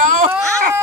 don't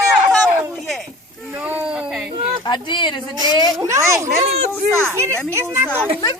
feel comfortable yet. Okay. I did. Is it dead? No, let me move aside.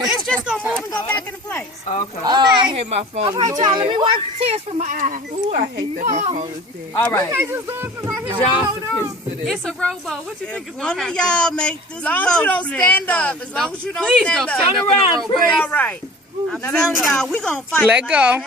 It's just gonna move and go back into place. Okay. I hate my phone. All right, y'all. Let me wipe the tears from my eyes. Ooh, I hate that my phone is dead. All right. They just doing from right here. Johnson pieces of this. It's a rowboat. What you think is One gonna of happen? y'all make this As long as you don't boat stand up. As long as you don't Please stand don't up. stand Turn up in the around, rowboat. Chris. All right. I'm telling y'all, we gonna fight. Let like go. that.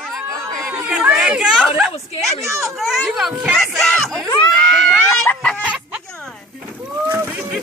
Oh, that was scary. Let go, girl. You gonna catch that?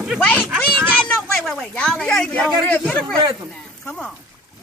Wait, we ain't got no. Wait. Y'all ain't even Y'all gotta get get a some rhythm. Come on.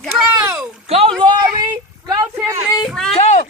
Bro! Go, Lori. Go, Tiffany. Go.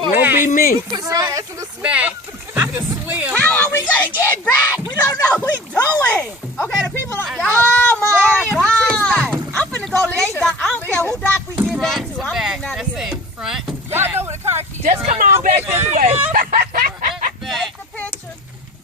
Won't be me. Put your ass in the smack. I can swim. How are we gonna get back? We don't know what we doing. Okay, the people on y'all. Oh my Lori and Patrice God! I'm finna go to they dock. I don't care who dock we get back Front to. to I'm back. getting out of That's here. it. Front, Y'all back. know where the car keys Just come on back this way. Front, back. Take the picture.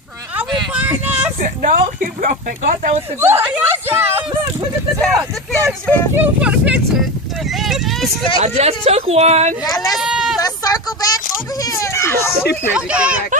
Front, Are we back. flying us? No, keep going. Go out there with the Look, look at the dog. The picture. cute for the picture. I just took one. Now let's circle back over here. She ready to get back. No,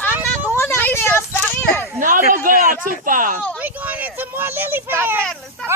I'm not going out there. I'm scared. No, don't go out too far. We going into more lily pads. Stop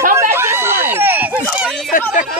Come back this way.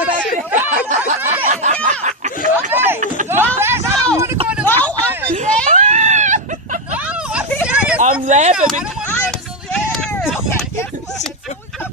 I'm laughing because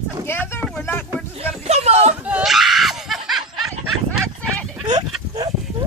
Together, we're just gonna be. Come on.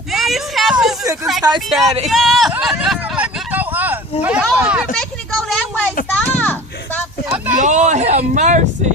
These houses is At the cracking me up. Titanic. Let me go up. No, you're making it go that way. Stop. Stop. Lord have mercy.